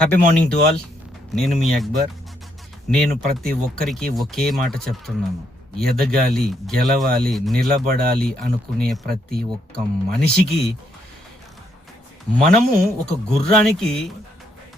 Happy morning to all. నేను మీ అక్బర్. నేను ప్రతి ఒక్కరికి ఒకే మాట చెప్తున్నాను. ఎదగాలి, గెలవాలి, నిలబడాలి అనుకునే ప్రతి ఒక్క మనిషికి మనము ఒక గుర్రానికి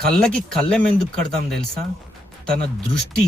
కళ్ళకి కళ్ళెం ఎందుకు కడతాం తెలుసా? తన దృష్టి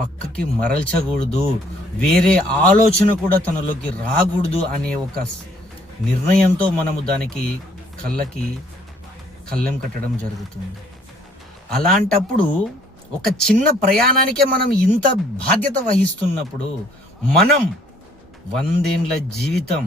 పక్కకి మరల్చకూడదు, వేరే ఆలోచన కూడా తనలోకి రాకూడదు అనే ఒక నిర్ణయంతో మనము దానికి కళ్ళకి కళ్ళెం కట్టడం జరుగుతుంది. అలాంటప్పుడు ఒక చిన్న ప్రయాణానికే మనం ఇంత బాధ్యత వహిస్తున్నప్పుడు మనం 100 ఏళ్ల జీవితం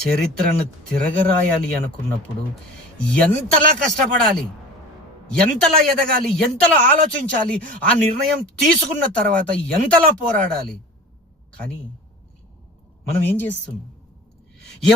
చరిత్రను తిరగరాయాలి అనుకున్నప్పుడు ఎంతలా కష్టపడాలి, ఎంతలా ఎదగాలి, ఎంతలా ఆలోచించాలి, ఆ నిర్ణయం తీసుకున్న తర్వాత ఎంతలా పోరాడాలి. కానీ మనం ఏం చేస్తున్నాం?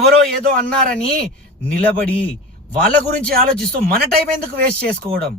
ఎవరో ఏదో అన్నారని నిలబడి వాళ్ళ గురించి ఆలోచిస్తూ మన టైం ఎందుకు వేస్ట్ చేసుకోవడం?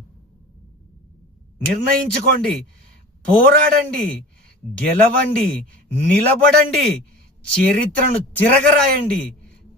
నిర్ణయించుకోండి, పోరాడండి, గెలవండి, నిలబడండి, చరిత్రను తిరగరాయండి.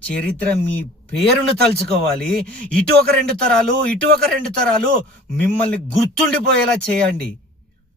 చరిత్ర మీ పేరును తలుచుకోవాలి. ఇటు ఒక 2 తరాలు, ఇటు ఒక 2 తరాలు మిమ్మల్ని గుర్తుండిపోయేలా చేయండి.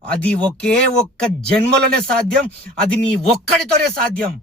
అది ఒకే ఒక్క జన్మలోనే సాధ్యం, అది నీ ఒక్కడితోనే సాధ్యం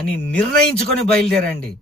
అని నిర్ణయించుకొని బయలుదేరండి.